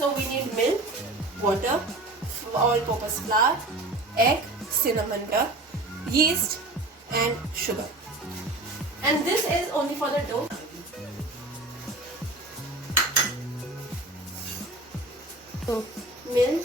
So we need milk, water, all-purpose flour, egg, cinnamon butter, yeast and sugar. And this is only for the dough. So milk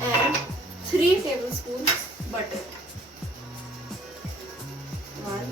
and 3 tablespoons butter. 1,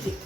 3.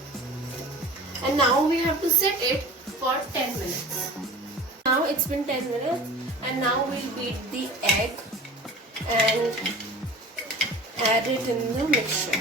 And now we have to set it for 10 minutes. Now it's been 10 minutes and now we'll beat the egg and add it in the mixture.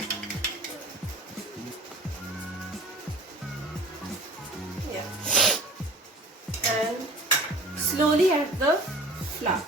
Yeah. And slowly add the flour.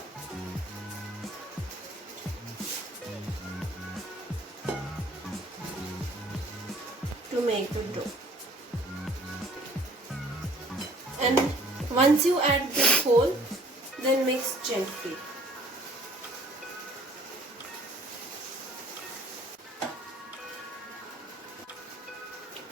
To make the dough. And once you add this whole, then mix gently.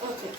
Okay,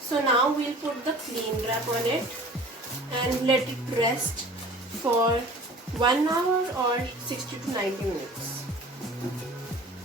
so now we'll put the clean wrap on it and let it rest for 1 hour or 60 to 90 minutes.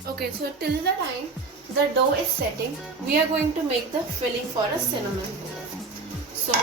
Okay, so till the time the dough is setting, we are going to make the filling for a cinnamon roll. So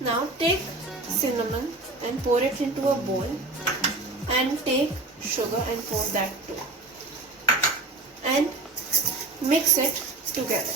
now take cinnamon and pour it into a bowl and take sugar and pour that too. And mix it together.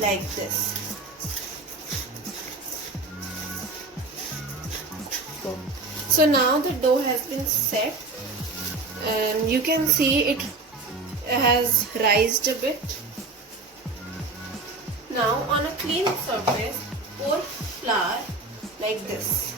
Like this. So now the dough has been set and you can see it has rised a bit. Now on a clean surface, pour flour like this.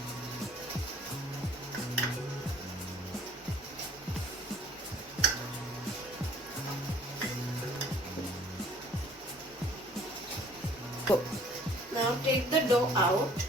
Now take the dough out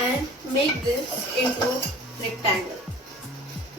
and make this into a rectangle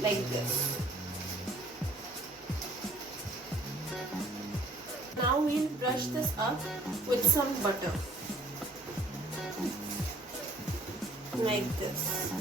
like this. Now we'll brush this up with some butter like this.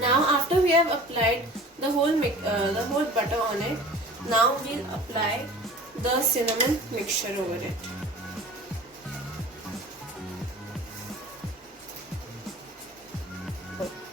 Now after we have applied the whole butter on it, now we'll apply the cinnamon mixture over it.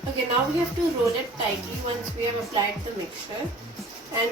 Okay, now we have to roll it tightly once we have applied the mixture, and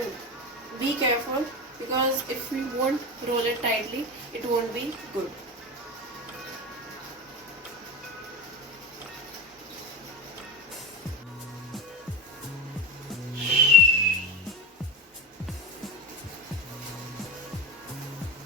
be careful because if we won't roll it tightly, it won't be good.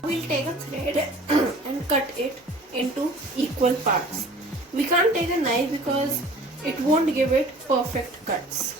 We'll take a thread and cut it into equal parts. We can't take a knife because it won't give it perfect cuts.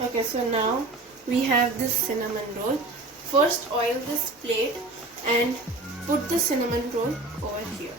Okay, so now we have this cinnamon roll. First oil this plate and put the cinnamon roll over here.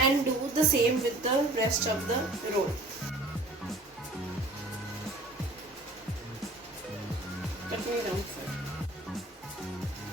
And do the same with the rest of the roll.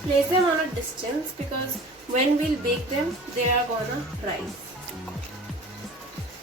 Place them on a distance because when we'll bake them, they are gonna rise.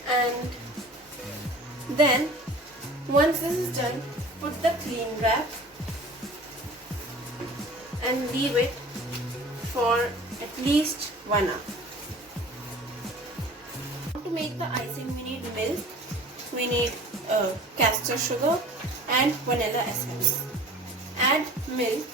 And then once this is done, put the clean wrap and leave it for at least 1 hour. To make the icing, we need milk, we need castor sugar and vanilla essence. Add milk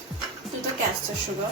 to the castor sugar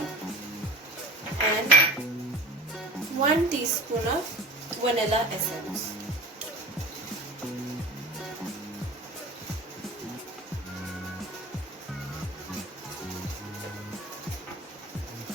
and 1 teaspoon of vanilla essence.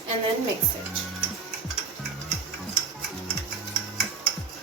And then mix it.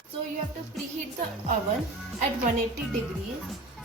So you have to preheat the oven at 180 degrees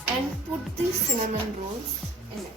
and put the cinnamon rolls in it.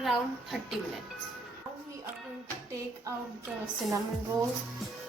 around 30 minutes. Now we are going to take out the cinnamon rolls.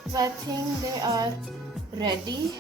So I think they are ready.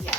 Yeah.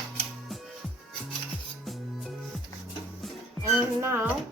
And now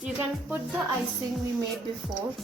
you can put the icing we made before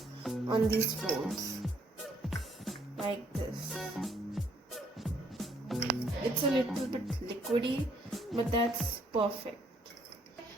on these rolls. Like this. It's a little bit liquidy, but that's perfect.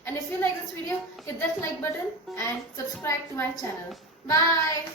And if you like this video, hit that like button and subscribe to my channel. Bye!